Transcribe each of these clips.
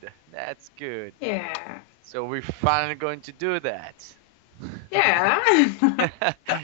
good. That's good. Yeah. So we're finally going to do that. Yeah.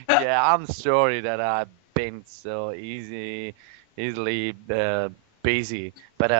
Yeah, I'm sorry that I've been so easily busy, but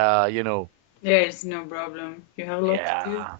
There's no problem. You have a lot to do. yeah,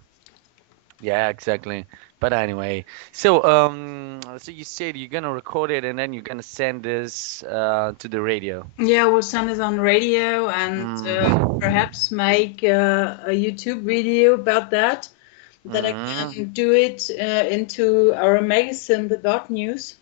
yeah, exactly. But anyway, so you said you're gonna record it and then you're gonna send this to the radio. Yeah, we'll send it on radio and Mm. perhaps make a YouTube video about that. That I Mm. can do it into our magazine, The Dot News,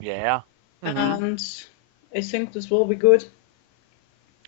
Yeah. Mm-hmm. and I think this will be good.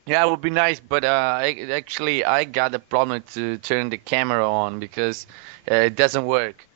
Yeah, it would be nice, but actually, I got a problem to turn the camera on because it doesn't work.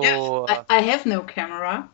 Yeah, So, I have no camera,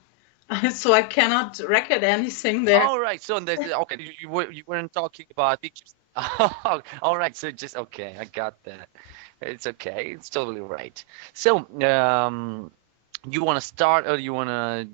so I cannot record anything there. all right. So, okay, you weren't talking about pictures. All right. So, just okay. I got that. It's okay. It's totally right. So, you want to start or you want to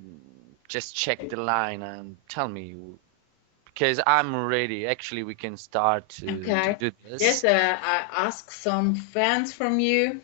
just check the line and tell me? Because I'm ready. Actually, we can start to Okay. do Yes, this. I asked some fans from you.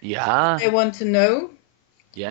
Yeah. They want to know,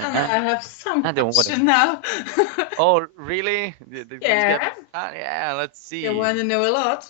and Yeah. I have some I don't want to. question now. Oh, really? There's gonna Yeah, be fun? Yeah, let's they want see. to know a lot.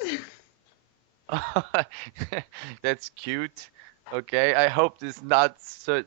That's cute. Okay, I hope this not so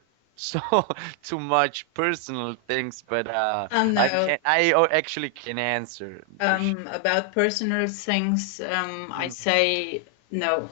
too much personal things, but I know. actually can answer for sure. About personal things, I Mm. say no.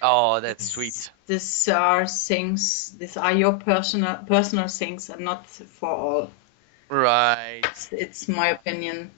Oh, that's It's, sweet. these are things. These are your personal things, and not for all. Right. It's my opinion.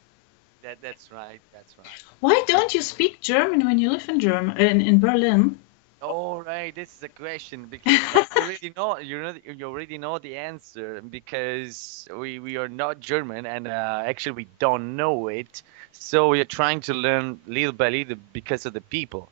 That's right. That's right. Why don't you speak German when you live in in Berlin? All right, this is a question because but you already know the answer because we are not German and actually we don't know it. So we are trying to learn little by little because of the people,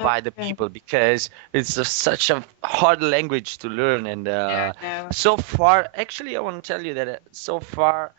by the Okay. people because it's such a hard language to learn and Yeah, no. so far actually I want to tell you that so far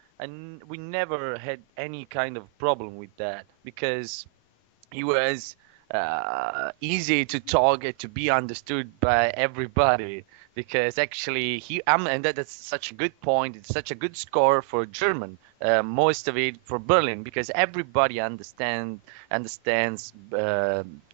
we never had any kind of problem with that because he was easy to talk and to be understood by everybody because actually and that's such a good point. It's such a good score for German, most of it for Berlin because everybody understands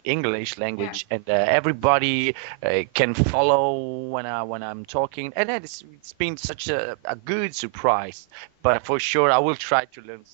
English Yeah. language and everybody can follow when I'm talking and it's been such a good surprise. But for sure, I will try to learn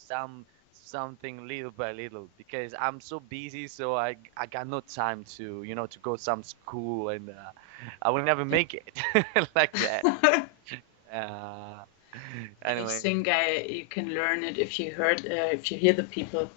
something little by little because I'm so busy, so I got no time to go some school and I will never make it like that. Uh, I anyway, think you can learn it if you hear the people.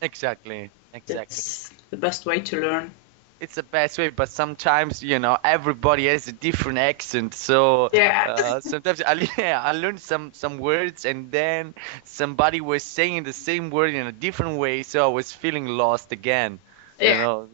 exactly, exactly. That's the best way to learn. It's the best way, but sometimes everybody has a different accent, so Yeah. sometimes yeah, I learned some words and then somebody was saying the same word in a different way, so I was feeling lost again. You Yeah. know,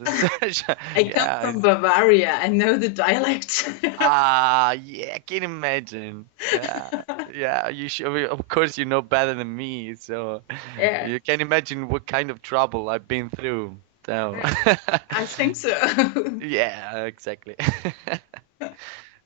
I come yeah, from Bavaria. I know the dialect. yeah, I can imagine. Yeah, yeah, you should, of course, you know better than me, so Yeah. you can imagine what kind of trouble I've been through. So, I think so. yeah, exactly.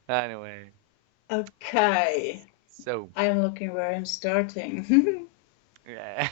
Anyway, Okay. so, I am looking where I'm starting. yeah.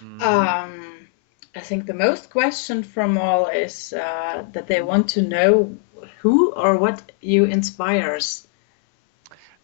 Hmm. um, I think the most question from all is that they want to know who or what you inspires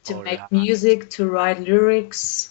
to All make right. music, to write lyrics.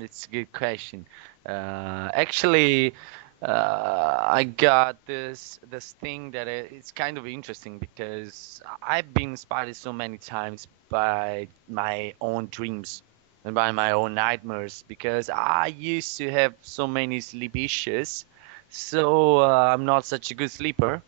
It's a good question. Actually, I got this thing that it's kind of interesting because I've been inspired so many times by my own dreams and by my own nightmares because I used to have so many sleep issues, so I'm not such a good sleeper.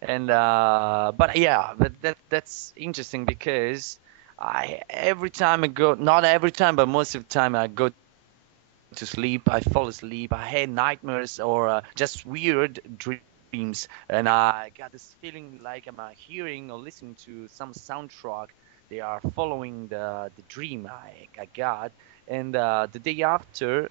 And but yeah, but that's interesting because I every time I go, not every time, but most of the time I go to sleep, I fall asleep. I had nightmares or just weird dreams, and I got this feeling like I'm hearing or listening to some soundtrack. They are following the dream I got, and the day after,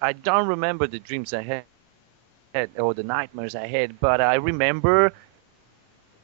I don't remember the dreams I had or the nightmares I had, but I remember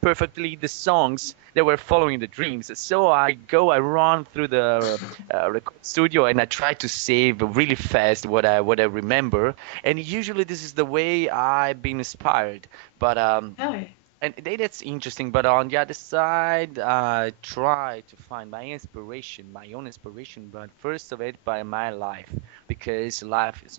perfectly the songs that were following the dreams. So I run through the record studio and I try to save really fast what I remember. And usually this is the way I've been inspired. But Okay. and that's interesting. But on the other side, I try to find my inspiration, my own inspiration. But first of it, by my life, because life is,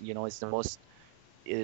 is the most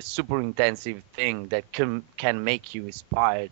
super intensive thing that can make you inspired.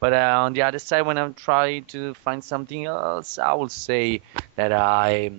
But on the other side, when I'm trying to find something else, I will say that I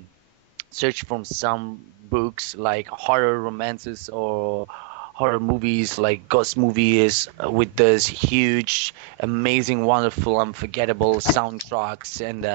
search from some books like horror romances or horror movies like ghost movies with those huge, amazing, wonderful, unforgettable soundtracks, and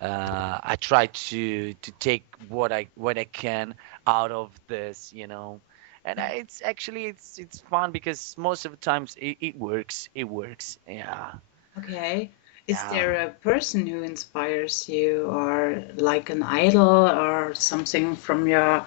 I try to take what I can out of this. And it's actually it's fun because most of the times it works. It works. Yeah. Okay. Is Yeah. there a person who inspires you, or like an idol, or something from your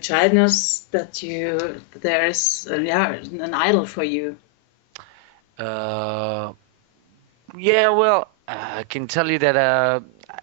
childhood that there's yeah, an idol for you? Uh, Yeah, well, I can tell you that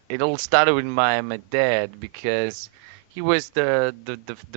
it all started with my dad because he was the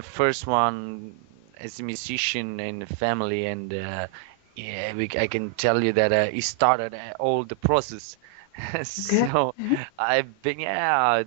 first one as a musician in the family, and yeah, I can tell you that he started all the process. Okay. So I've been yeah,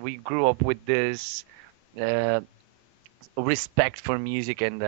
we grew up with this uh, respect for music and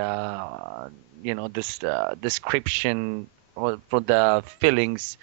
this description for the feelings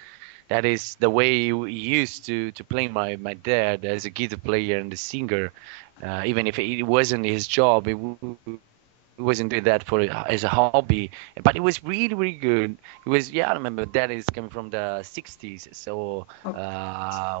that is the way he used to play my dad as a guitar player and a singer. Even if it wasn't his job, he wasn't doing that for as a hobby. But it was really, really good. It was, yeah, I remember that is coming from the 60s. So Oh,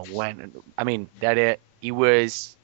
when, I mean, that he was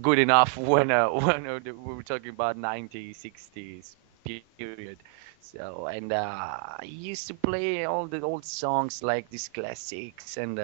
good enough when we were talking about 90s, 60s period. So and I used to play all the old songs like these classics, and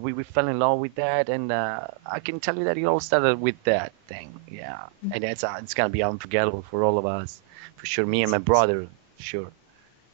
we fell in love with that. And I can tell you that it all started with that thing. Yeah, and it's gonna be unforgettable for all of us, for sure. Me and my brother, sure.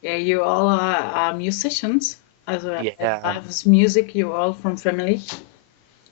yeah, you all are musicians. Also, Yeah. loves music. You all from family.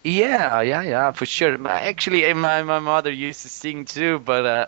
Yeah, yeah, yeah, for sure. Actually, my mother used to sing too, but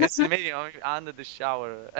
it's maybe only under the shower.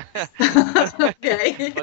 But Okay.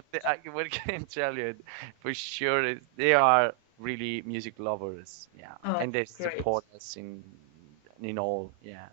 what can I tell you? For sure, they are really music lovers. Yeah, Oh, and they great. support us in all. Yeah.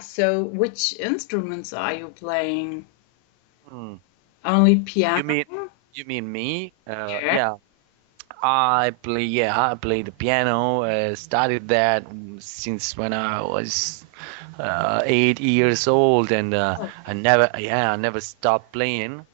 So, which instruments are you playing? Hmm. Only You piano? mean you mean me? Yeah. Yeah. I play the piano. Started that since when I was 8 years old, and Oh, I never stopped playing.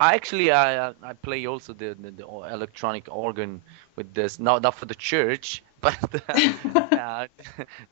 I play also the electronic organ with this, not for the church, but uh,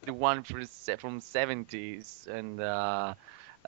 the one from 70s, and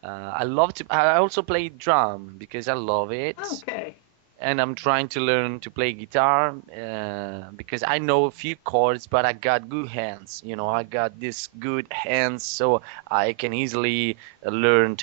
I love to. I also play drum because I love it, okay. and I'm trying to learn to play guitar because I know a few chords, but I got good hands. I got this good hands, so I can easily learn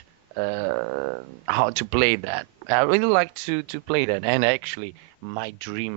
how to play that. I really like to play that, and actually, my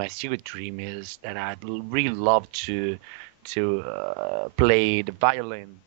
secret dream is that really love to play the violin.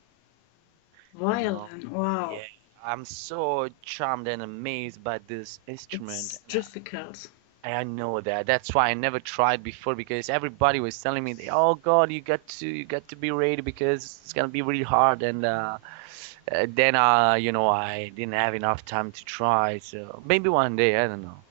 You know, Violin. Wow. yeah, I'm so charmed and amazed by this instrument. It's difficult. I know that. That's why I never tried before because everybody was telling me, "Oh God, you got to be ready because it's gonna be really hard." And then I didn't have enough time to try. So maybe one day, I don't know.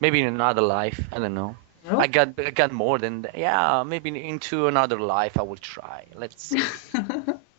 Maybe in another life, I don't know. Okay. I got more than that. Yeah, maybe into another life I will try. Let's see.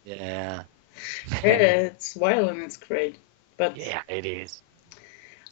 Yeah. Yeah, it's violin. It's great. But Yeah, it is.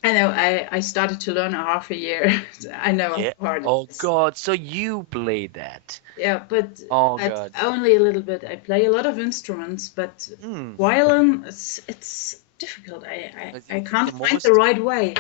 I know I started to learn a half a year. I know Yeah. how hard it Oh is. God, so you played that? Yeah, Oh but God. only a little bit. I play a lot of instruments, but Hmm. violin it's difficult. I It's can't the find the most. right way.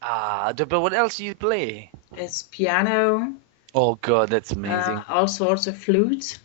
But what else you play? It's piano, Oh God, that's amazing. all sorts of flute.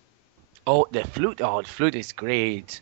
Oh, the flute. Oh, the flute is great.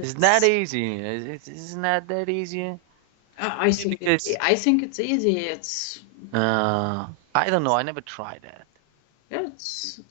It's not It's easy. It's not that easy. I Yeah, think because I think it's easy. It's Uh, I don't know. I never tried that. Yeah,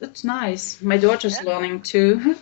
it's nice. My daughter's learning too.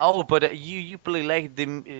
Oh, but you play like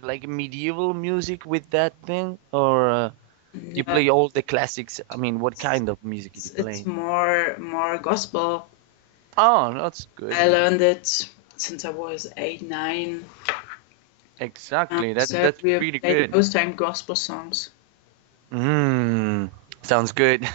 like medieval music with that thing, or you No, play all the classics? I mean, what kind of music do you it's play? more gospel. Oh, that's I good. learned it since I was 8, 9. Exactly. So That's we pretty played good. most time gospel songs. Sounds good.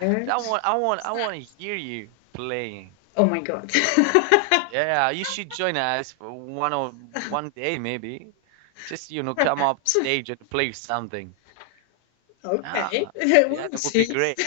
Right? I want to hear you playing. Oh my God. Yeah, you should join us for one day maybe. Just come up Perhaps. stage and play something. Ah, Okay. yeah, We'll that would be see. great.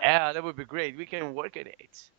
Yeah, that would be great. We can work at it.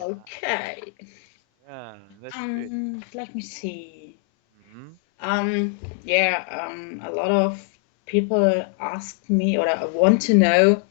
Okay. Yeah, that's good. Let me see. Hmm. Yeah, a lot of people ask me or want to know.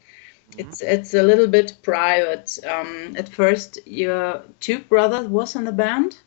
Hmm. It's a little bit private. At first, your two brothers was in the band.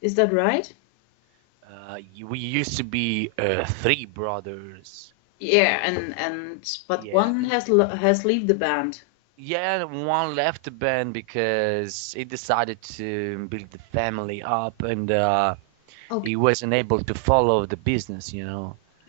Is that right? We used to be three brothers. Yeah, and but Yeah. one has leave the band. Yeah, one left the band because he decided to build the family up and he Okay. wasn't able to follow the business.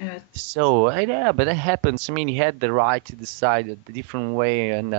Uh, So, yeah, but that happens. I mean, he had the right to decide a different way, and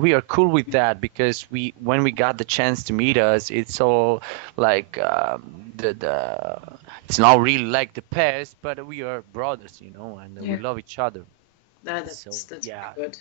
we are cool with that because when we got the chance to meet us, it's all like it's not really like the past, but we are brothers, and we yeah, love each other. So, that's very yeah, good.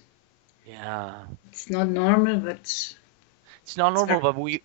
yeah. It's not normal, but It's not it's normal, very but we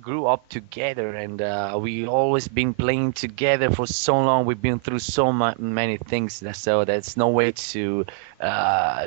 grew up together and we always been playing together for so long. We've been through so many things, so there's no way to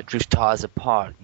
drift us apart.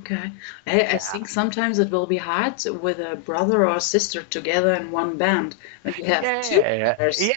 okay. I Yeah. think sometimes it will be hard with a brother or sister together in one band when you have two Yeah, brothers.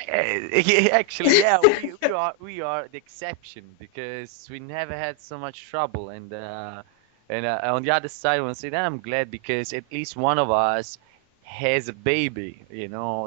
yeah, actually, yeah, we are the exception because we never had so much trouble, and on the other side, I want to say that I'm glad because at least one of us has a baby.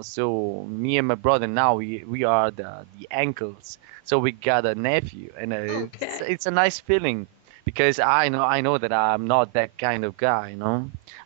So me and my brother now we are the uncles, so we got a nephew, and it's Okay. it's a nice feeling because I know that I'm not that kind of guy.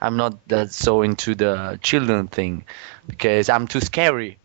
I'm not that so into the children thing because I'm too scary.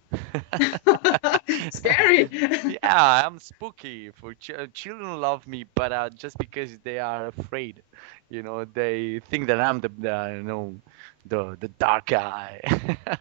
Scary. Yeah, I'm spooky. For children love me, but just because they are afraid, they think that I'm the dark guy.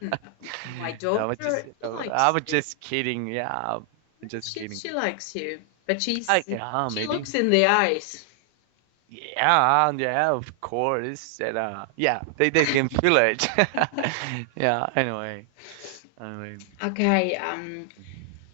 No, my I was just daughter I likes was you. just kidding. Yeah, I'm just kidding. She likes you, but Yeah, she maybe. looks in the eyes. Yeah, of course. And yeah, they can feel it. Yeah. Anyway. Okay.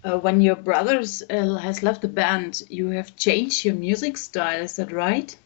When your brothers has left the band, you have changed your music style. Is that right?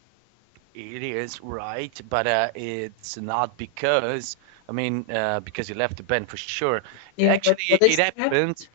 It is right, but it's not because because he left the band for sure. Yeah. Actually, What it is that happened? happened.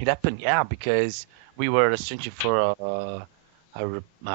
It happened, yeah, because we were searching for a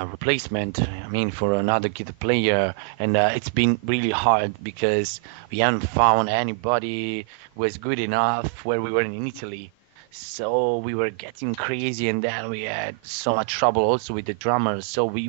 replacement. I mean, for another guitar player, and it's been really hard because we haven't found anybody who was good enough where we were in Italy. So we were getting crazy, and then we had so much trouble also with the drummers. So we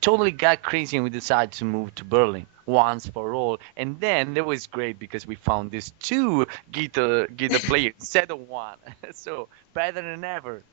totally got crazy, and we decided to move to Berlin once for all. And then that was great because we found these two guitar players instead of one. So better than ever.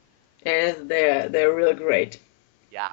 Yes, they're real great. Yeah,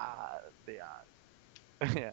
they are. Yeah.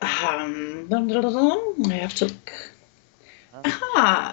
Dun, dun, dun, dun. I have to look. Ah,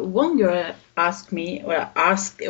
one girl asked me, or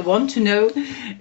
want to know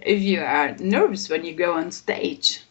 if you are nervous when you go on stage.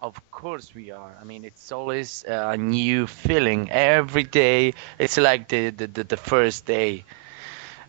Of course we are. I mean, it's always a new feeling every day. It's like the first day.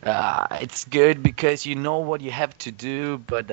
It's good because you know what you have to do, but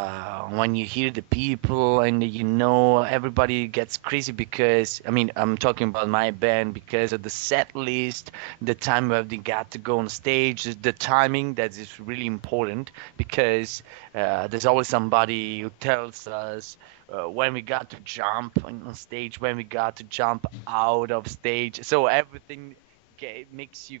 when you hear the people and everybody gets crazy because I mean I'm talking about my band because of the set list, the time where they got to go on stage, the timing that is really important because there's always somebody who tells us when we got to jump on stage, when we got to jump out of stage, so everything it makes you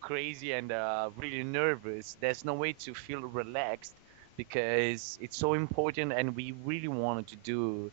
crazy and really nervous. There's no way to feel relaxed because it's so important, and we really wanted to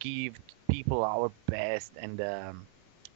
give people our best. And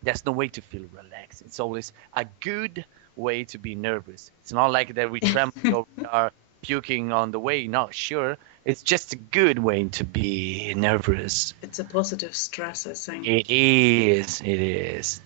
there's no way to feel relaxed. It's always a good way to be nervous. It's not like that we tremble or we are puking on the way. No, sure. It's just a good way to be nervous. It's a positive stress, I think. It is. It is.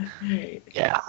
Okay. Yeah.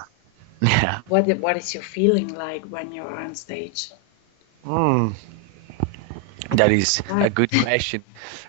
Yeah. What is your feeling like when you're on stage? Mm, that is a Right. good question.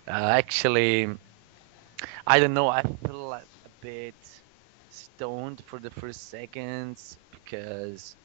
Actually, I don't know. I feel like a bit stoned for the first seconds because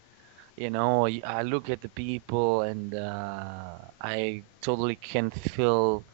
I look at the people and I totally can feel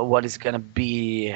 what is gonna be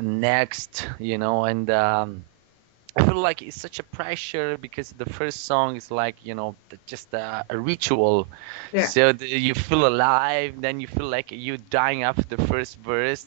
next, and I feel like it's such a pressure because the first song is like, just a ritual. Yeah. So you feel alive, then you feel like you dying after the first verse,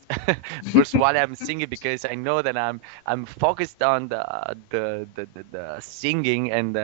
verse while I'm singing because I know that I'm focused on the singing, and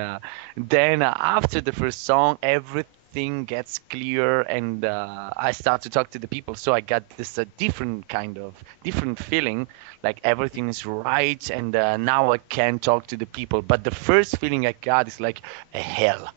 then after the first song, everything gets clear, and I start to talk to the people. So I got this different kind of different feeling like everything is right and now I can talk to the people. But the first feeling I got is like a hell.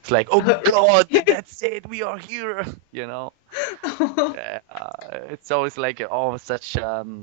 It's like, oh God, that's it, we are here. You know, it's always like oh such a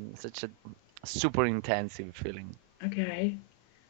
super intensive feeling. Okay.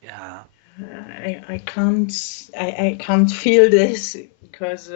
Yeah. I can't feel this because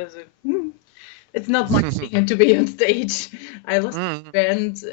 it's not my thing to be on stage. I was in Mm, a band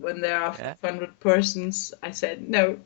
when there are yeah. 500 persons. I said no,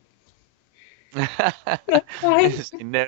not fine. No,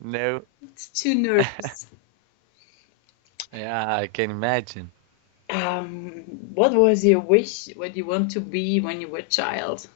no. It's too nervous. Yeah, I can imagine. What was your wish? What you want to be when you were a child?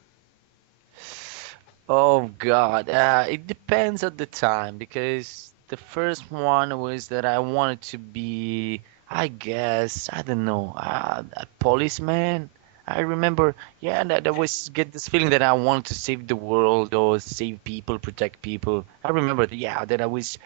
Oh God, it depends at the time because the first one was that I wanted to be, I guess, I don't know, a policeman. I remember, yeah, that was get this feeling that I wanted to save the world or save people, protect people. I remember, yeah, that I was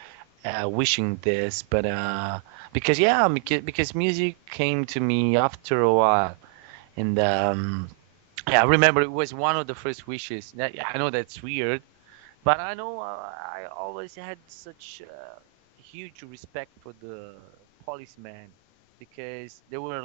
wishing this, but because yeah, because music came to me after a while, and yeah, I remember it was one of the first wishes. Yeah, I know that's weird, but I know I always had such huge respect for the policemen because they were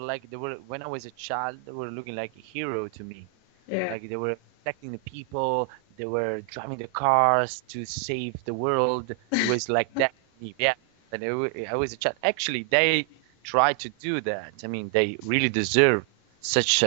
when I was a child, they were looking like a hero to me. Yeah. Like they were protecting the people, they were driving the cars to save the world. It was like that to me. Yeah, and I was a child. Actually, they tried to do that. I mean, they really deserve such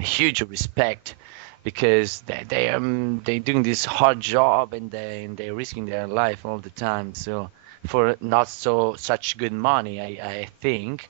huge respect because they doing this hard job and they're risking their life all the time. So for not so such good money, I think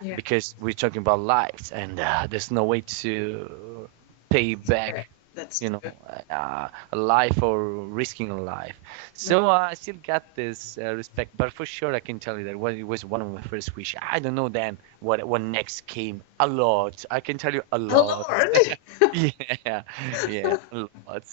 Yeah. because we're talking about lives and there's no way to pay Yeah. back That's true. a life or risking a life. No. So I still got this respect, but for sure I can tell you that it was one of my first wish. I don't know then what next came. A lot. I can tell you a Oh lot. Lord. Yeah, yeah, a lot.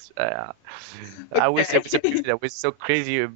I was a Okay. period I was so crazy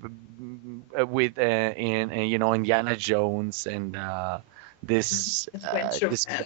with in Indiana Jones and Adventure this man.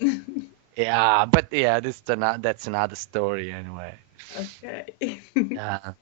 yeah, but yeah, that's another story anyway. Okay. Yeah,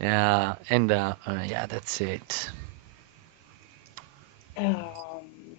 yeah, and yeah, that's it. Um,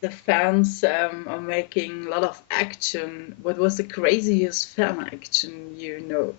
the fans are making a lot of action. What was the craziest fan action you know?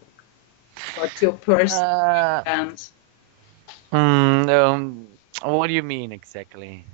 What your person Uh, fans? what do you mean exactly?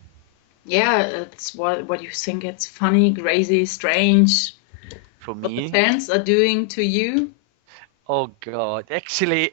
Yeah, it's what you think it's funny, crazy, strange. For What the me? fans are doing to you? Oh God, actually,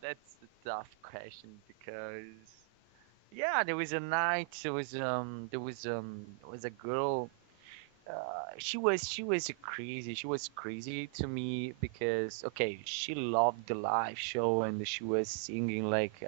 that's a tough question because yeah, there was a night. There was a girl. She was crazy. She was crazy to me because okay, she loved the live show and she was singing like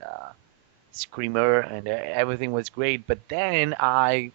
screamer and everything was great. But then I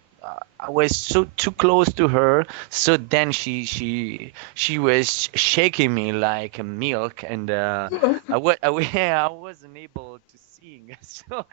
was so too close to her, so then she was shaking me like a milk, and yeah, I wasn't able to sing. So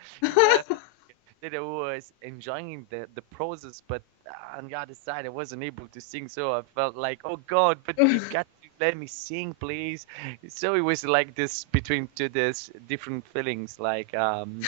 that I was enjoying the process, but on the other side, I wasn't able to sing. So I felt like, oh God, but you got to. let me sing, please. So it was like this between two this different feelings. Like I'm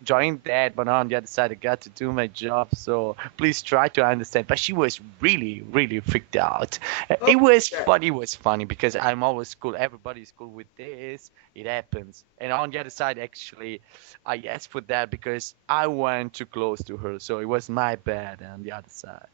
enjoying that, but on the other side, I got to do my job. So please try to understand. But she was really, really freaked out. It was Okay. funny. It was funny because I'm always cool. Everybody's cool with this. It happens. And on the other side, actually, I asked for that because I went too close to her. So it was my bad on the other side.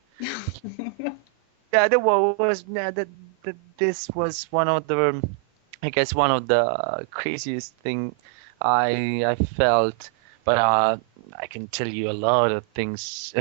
Yeah, there was yeah, this was one of the I guess one of the craziest thing I felt, but I can tell you a lot of things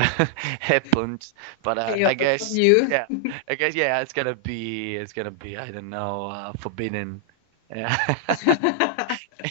happened, but Okay, I but from guess you. yeah, I guess yeah, it's gonna be I don't know forbidden. Yeah,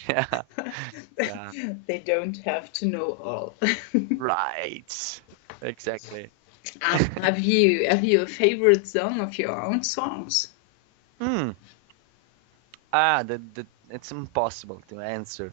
yeah, yeah, They don't have to know all. right, exactly. Have you a favorite song of your own songs? Hmm. It's impossible to answer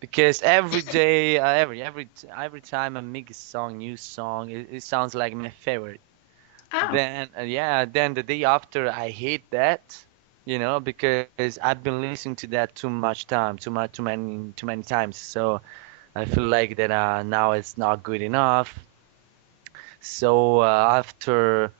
because every day, every time I make a song, new song, it sounds like my favorite. Ah, Then yeah, then the day after I hate that, because I've been listening to that too much time, too many times. So I feel like that now it's not good enough. So after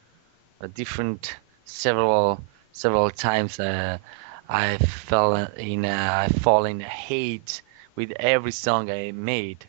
a different several several times I fall in hate with every song I made.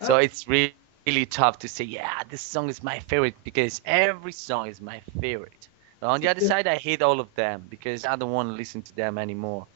So oh, it's really tough to say, yeah, this song is my favorite because every song is my favorite. But on the other side, I hate all of them because I don't want to listen to them anymore.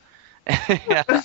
Yeah, but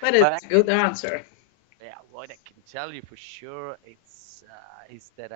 but it's a good answer. yeah, what I can tell you for sure it's is that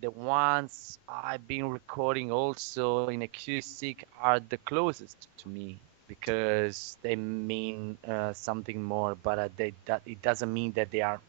the ones I've been recording also in acoustic are the closest to me because they mean something more, but that it doesn't mean that they are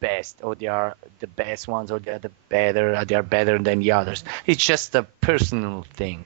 best or they are the best ones or they are better than the others. It's just a personal thing.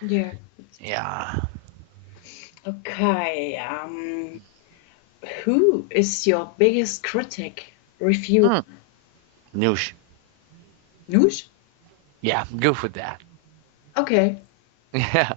Yeah. Yeah. Okay. Who is your biggest critic? Reviewer? Mm. Noosh. Noosh? Yeah, go for that. Okay. Yeah.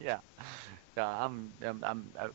Yeah. Yeah,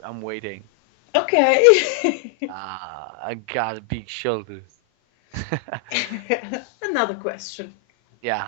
I'm waiting. Okay. I got big shoulders. Another question. Yeah.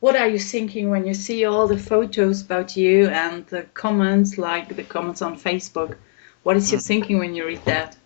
What are you thinking when you see all the photos about you and the comments, like the comments on Facebook? What is your Mm. thinking when you read that?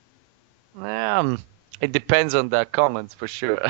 Um, it depends on the comments for sure.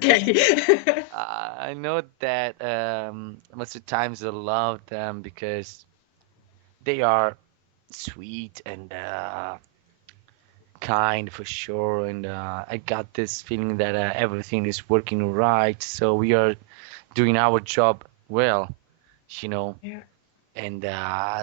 Yeah, Okay. I know that most of the times I love them because they are sweet and kind for sure, and I got this feeling that everything is working right, so we are doing our job well, you know. Yeah. And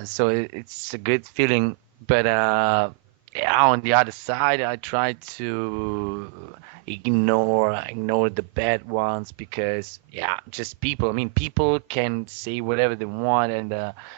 so it's a good feeling. But yeah, on the other side, I try to ignore the bad ones because yeah, just people. I mean, people can say whatever they want, and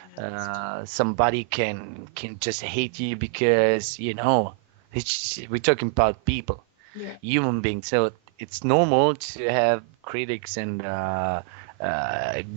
Yeah, that's true. somebody can just hate you because we're talking about people, Yeah. human beings. So it's normal to have critics and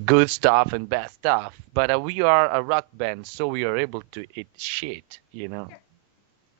good stuff and bad stuff. But we are a rock band, so we are able to eat shit.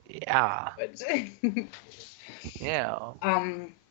Yeah, But yeah.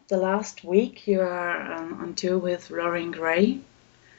the last week you are on tour with Roaring Gray.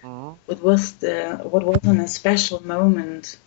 Mhm. What was a special moment?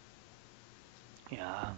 Yeah.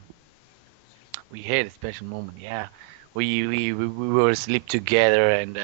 We had a special moment. Yeah, we were asleep together and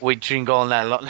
we drink all night long.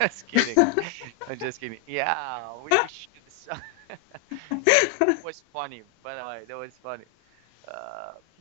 Just kidding. I'm just kidding. Yeah, we should. That was funny. By the way, that was funny.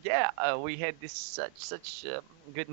Yeah, we had this such good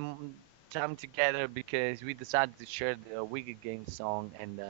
time together because we decided to share the Wicked Game song, and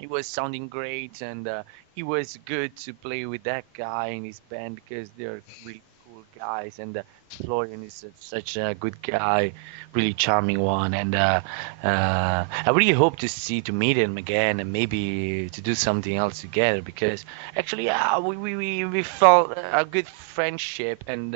it was sounding great, and it was good to play with that guy and his band because they're really cool guys, and Florian is such a good guy, really charming one, and I really hope to meet him again and maybe to do something else together because actually, yeah, we felt a good friendship, and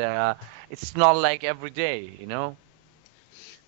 it's not like every day.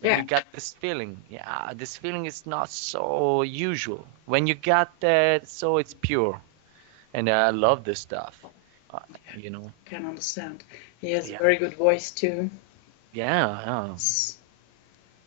when Yeah, you got this feeling. Yeah, this feeling is not so usual. When you got that, so it's pure, and I love this stuff. Uh, you know. can understand. He has a Yeah. very good voice too. Yeah. Yeah. It's,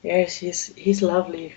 yes, he's lovely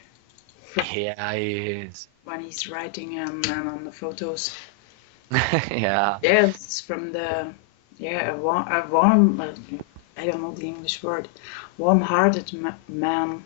Yeah, it is. when he's writing and on the photos. Yeah. Yes, from the a warm I don't know the English word, warm-hearted man,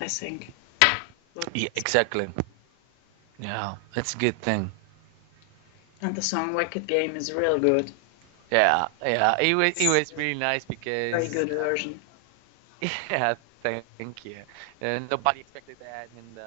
I think. But Yeah, exactly. Yeah, that's a good thing. and the song "Wicked Game" is real good. Yeah, yeah. It was It's really nice a very because good version. yeah, thank you. Nobody expected that, and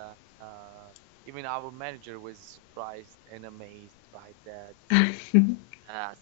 even our manager was surprised and amazed by that.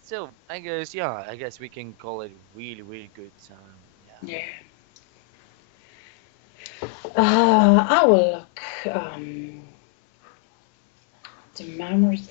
So I guess we can call it a really, really good time. Yeah. Yeah. I will look. The memories.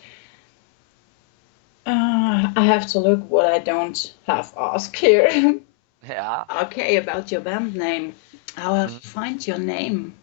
I have to look what I don't have asked here. Yeah. Okay, about your band name. How have Mhm. you find your name?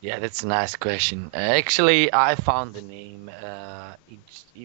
Yeah, that's a nice question. Actually, I found the name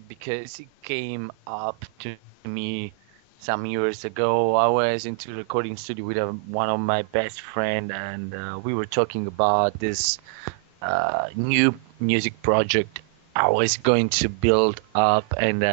because it came up to me some years ago. I was into the recording studio with one of my best friend, and we were talking about this new music project I was going to build up, and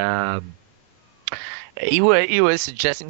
he was suggesting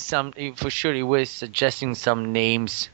for sure he was suggesting some names,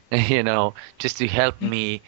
just to help me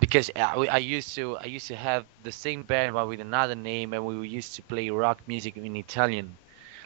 because I used to have the same band but with another name, and we used to play rock music in Italian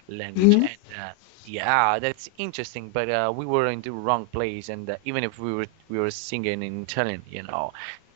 language, Hmm. and yeah, that's interesting, but we were in the wrong place, and even if we were singing in Italian,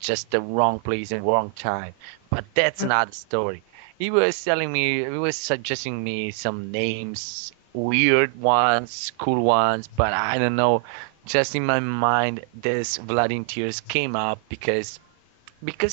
just the wrong place and wrong time. But that's another story. He was suggesting me some names, weird ones, cool ones, but I don't know. Just in my mind, this volunteers came up because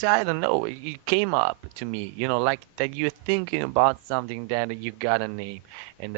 I don't know, it came up to me, like that you're thinking about something that you got a name, and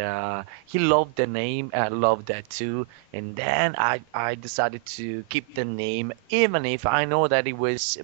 he loved the name, I loved that too, and then I decided to keep the name, even if I know that it was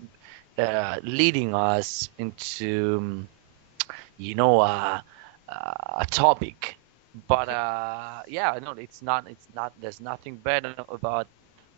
leading us into you know uh, a topic, but yeah, no, it's not there's nothing better about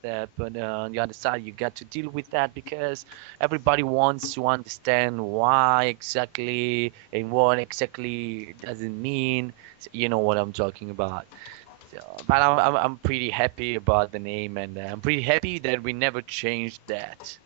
that, but on the other side you got to deal with that because everybody wants to understand why exactly and what exactly does it mean. So you know what I'm talking about. So, but I'm pretty happy about the name, and I'm pretty happy that we never changed that.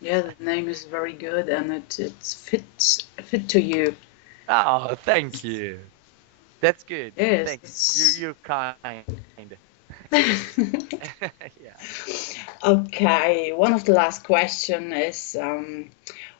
Yeah, the name is very good and it fits fit to you. Oh, thank you. That's good. Yes, Thank you. You're it's you're kind. Yeah. okay. One of the last question is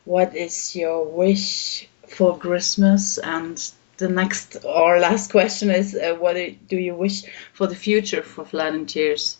what is your wish for Christmas? And the next or last question is what do you wish for the future for Vlad and Tears?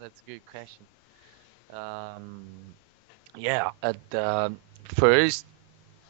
That's a good question. Um, yeah, at first,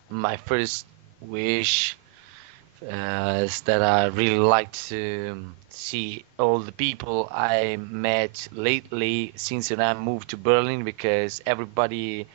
my first wish is that I really like to see all the people I met lately since that I moved to Berlin, because everybody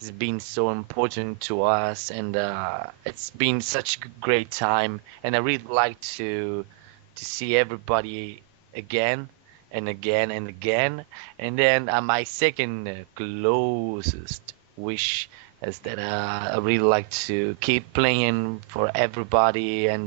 has been so important to us, and it's been such a great time, and I really like to see everybody again and again and again. And then my second closest wish is that I really like to keep playing for everybody, and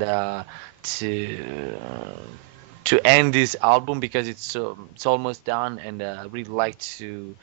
to to end this album because it's almost done, and I really like to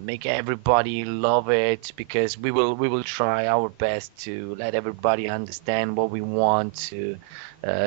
make everybody love it, because we will try our best to let everybody understand what we want to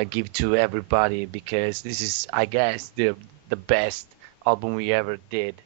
give to everybody, because this is, I guess, the best album we ever did,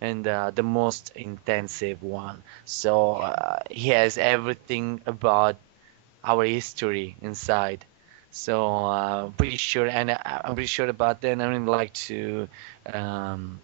and the most intensive one. So he has everything about our history inside. So I'm pretty sure, and I'm pretty sure about that. And I really like um,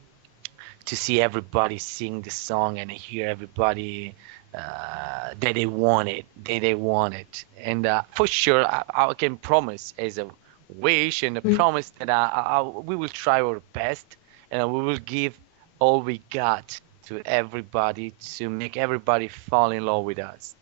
to see everybody sing the song and hear everybody that they want it, and for sure I can promise as a wish and a promise that we will try our best, and we will give all we got to everybody to make everybody fall in love with us.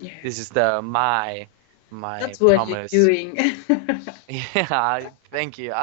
Yeah, This is the my that's what you're promise. doing. Yeah, thank you.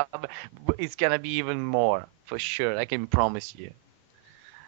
It's gonna be even more for sure. I can promise you.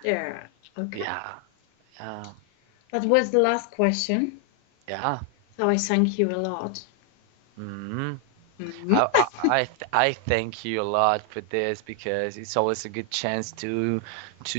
Yeah. Okay. Yeah. Um, That was the last question. yeah. So I thank you a lot. hmm Hmm. I thank you a lot for this because it's always a good chance to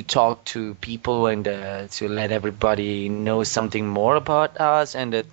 talk to people and to let everybody know something more about us and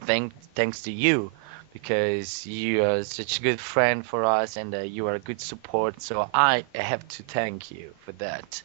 thanks to you because you are such a good friend for us and you are a good support. So I have to thank you for that.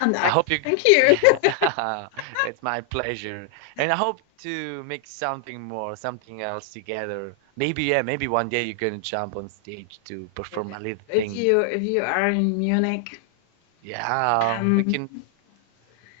And I I hope you. thank you. Yeah, it's my pleasure. And I hope to make something more, something else together. Maybe, yeah, maybe one day you're gonna jump on stage to perform a little thing. If you are in Munich, Yeah, um, we can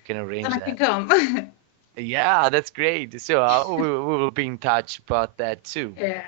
then arrange I can that. come. Yeah, that's great. So we will be in touch about that too. Yeah.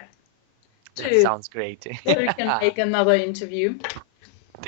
That True. sounds great. So we can make another interview.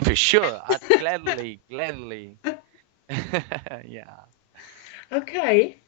For sure. I'd gladly, gladly. Yeah. Okay.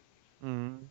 Mm.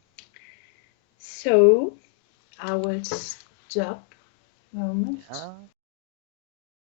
So I will stop a moment. Yeah.